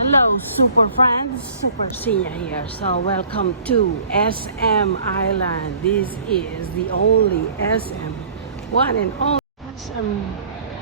Hello, super friends, Super Senior here. So, welcome to SM Island. This is the only SM, one and only SM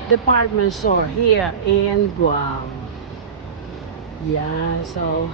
department store here in Guam. Yeah, so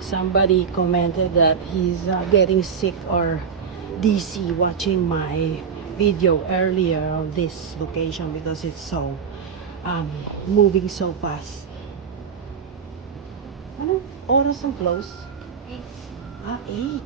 somebody commented that he's getting sick or DC watching my video earlier of this location because it's so moving so fast. Ano oras ang close? 8.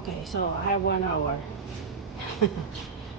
Okay, so I have 1 hour.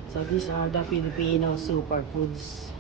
So these are the Filipino superfoods.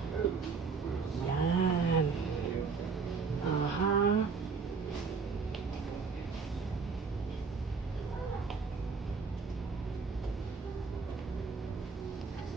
Yan. Uh-huh.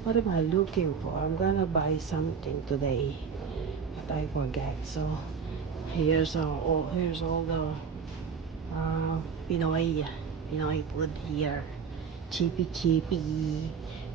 What am I looking for? I'm gonna buy something today, but I forget. So here's all the Pinoy food here. Chippy,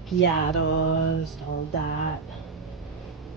piatos, all that.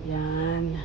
Yan.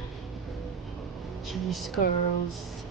Cheese curls.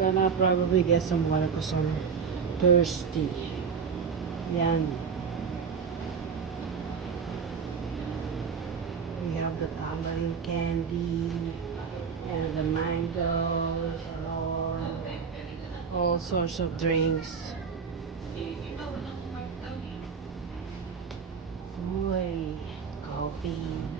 I'm gonna probably get some water because I'm thirsty. Yan. We have the tamarind candy and the mangoes and all sorts of drinks. Uy, coffee.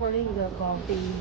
Moringa coffee.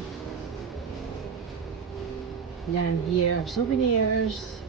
Yan, here, souvenirs.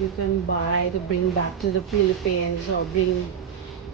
You can buy to bring back to the Philippines or bring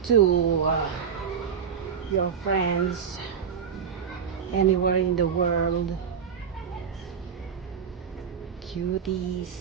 to your friends anywhere in the world. Cuties,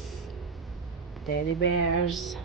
teddy bears.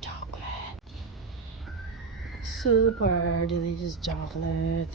Chocolate. Super delicious chocolate.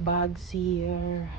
Bags here.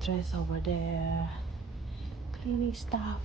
Dress over there. Cleaning stuff.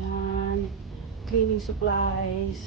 Yan. Cleaning supplies.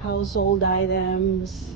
Household items.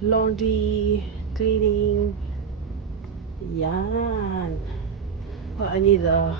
Laundry. Cleaning. Yan. Well, I need a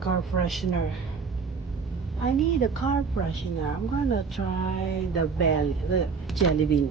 car freshener. I'm gonna try the jelly bean.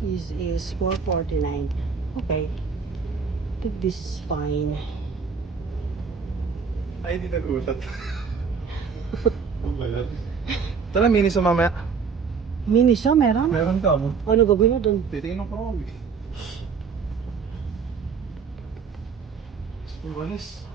This is $4.49. Okay. I think this is fine. Ay, hindi nag-utat. Ano ba yan? Tara, mini sa mamaya. Mini siya, meron? Meron ka mo? Ano gawin mo dun? Titingnan ko ako eh. Walis.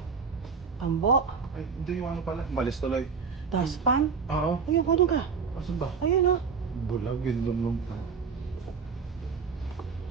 Ambo? Ay, hindi yung ano pala. Malis tuloy. Daspan? Oo. Ayun, ano ka? Asan ba? Ayun, oh. Bulag, yun lumlum pa.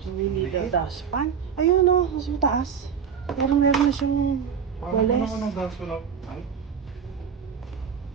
So we need the daspan. Ayun, oh. Mas mataas. Meron na siyang Parang walis. ano gas ko na. Ano?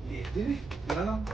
Hindi. Tira lang.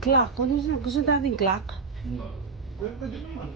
Clock. Gusto natin clock? Pwede naman.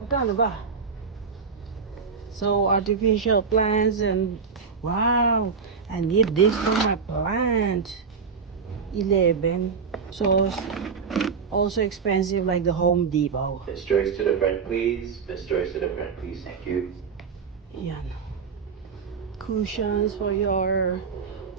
Magkano ba? So, artificial plants and... Wow! I need this for my plant. 11. So, also expensive like the Home Depot. Miss Joyce to the front, please. Miss Joyce to the front, please. Thank you. Yan. Cushions for your...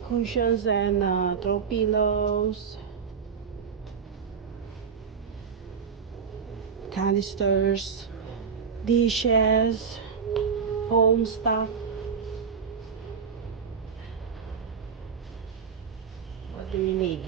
Cushions and throw pillows. Canisters. Dishes. Home stuff. What do you need?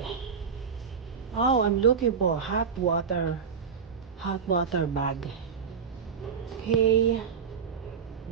Oh, I'm looking for hot water bag. Okay,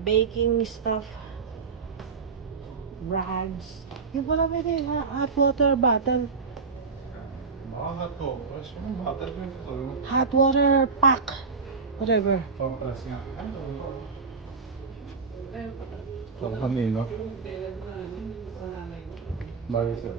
baking stuff, rags. Yung pala pwede hot water bottle. hot compress. Yung bottle ko ito. Hot water pack. Whatever. Compress nga. Ito kanino? Bakit sir?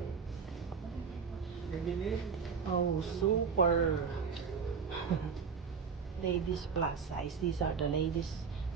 Oh, super. Ladies plus size. These are the ladies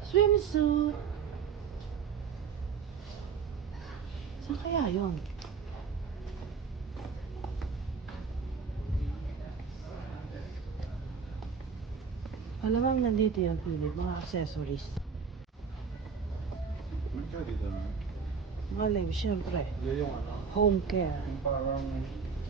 swimsuit. Saan kaya yun? Alamang nandito yung Philip, mga accessories. Magka dito na. Malay, syempre. Hindi yung ano. Home care. Yung parang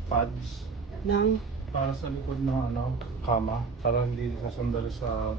pads. Ng Para sa likod ng ano, kama. Para hindi sasandal sa...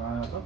Ano to?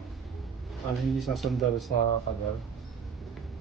Para hindi sasandal sa kagal.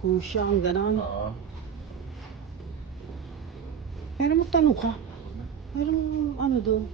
cushion, ganon. Oo. Pero magtanong ka. Merong ano doon?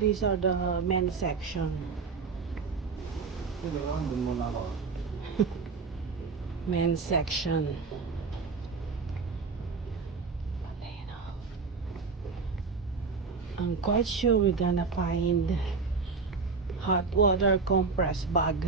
These are the men's section. Hindi lang, dun muna ako. Men's section. You know, I'm quite sure we're gonna find hot water compress bag.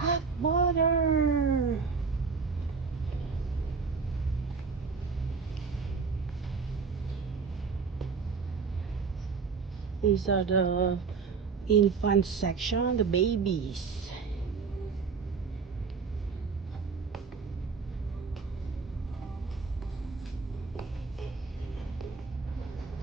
Hot water! These are the infant section, the babies.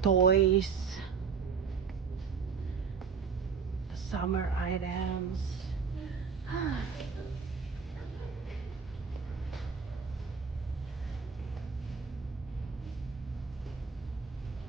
Toys. Summer items.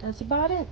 That's about it.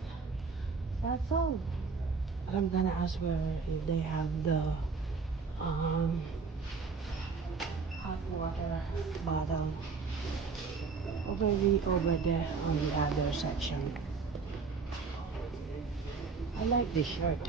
That's all. But I'm gonna ask where if they have the hot water bottle over there on the other section. I like this shirt.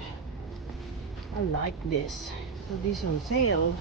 I like this. So this on sale.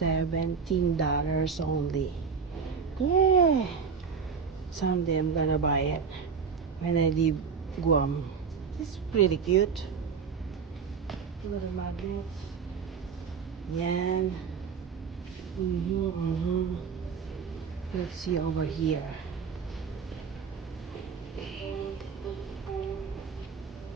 $17 only. Yeah. Someday I'm gonna buy it when I leave Guam. It's pretty cute. Little magnets. Yan. Let's see over here.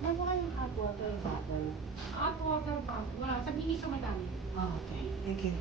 Ano kayong hot water bottle? Hot water bag. Wala, sabihin sa madami. Oh, okay. Thank you.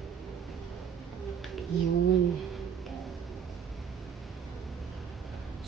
Yun.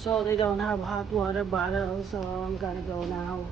So they don't have hot water bottles, so I'm gonna go now.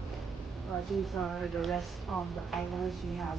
These are the rest of the islands. We have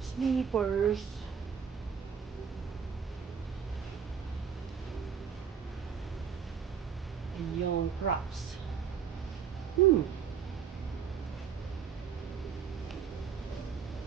sleepers. Yung props.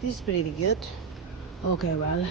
This is pretty good. Okay, well,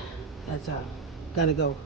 that's all. Gonna go.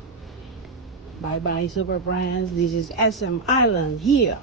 Bye bye, super friends. This is SM Island here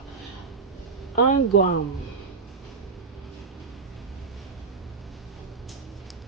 on Guam.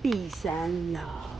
Peace and love.